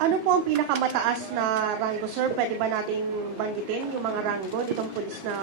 Ano po ang pinakamataas na ranggo, sir? Pwede ba natin banggitin yung mga ranggo ditong pulis na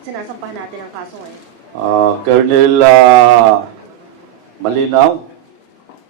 sinasampahan natin ang kaso ngayon? Colonel Malinaw,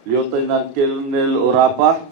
Lieutenant Colonel Urapa,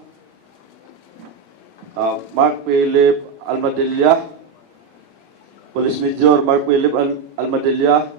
Mark Philip Almadilla, Police Major Mark Philip Almadilla,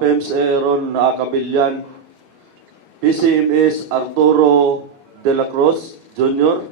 PEMS Aaron Cabillan, PCMS Arturo De La Cruz Jr.,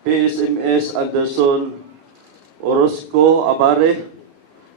PSMS Anderson Orozco Abare,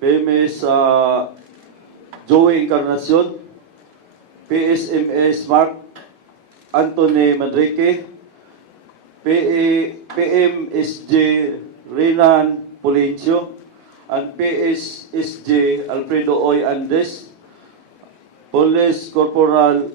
PMS Joey Encarnacion, PSMS Mark Anthony Madrique, PMSJ Renan Polencio, and PSSJ Alfredo Oy Andes, Police Corporal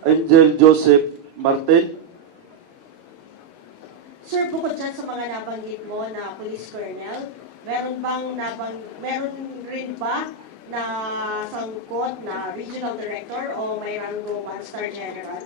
Angel Joseph Martin. Sir, bukod dyan sa mga nabanggit mo na police colonel, meron rin ba na sangkot na regional director o may ranggo one-star general?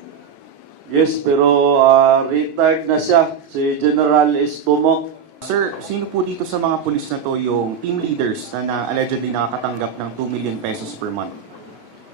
Yes, pero retired na siya, si General Estomo. Sir, sino po dito sa mga pulis na to yung team leaders na allegedly nakakatanggap ng 2 million pesos per month?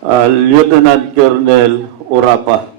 Lieutenant Colonel Urapa.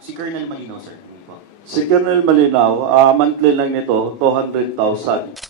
Si Colonel Malino, sir. Hindi po. Si Colonel Malinaw, monthly lang nito, 200,000.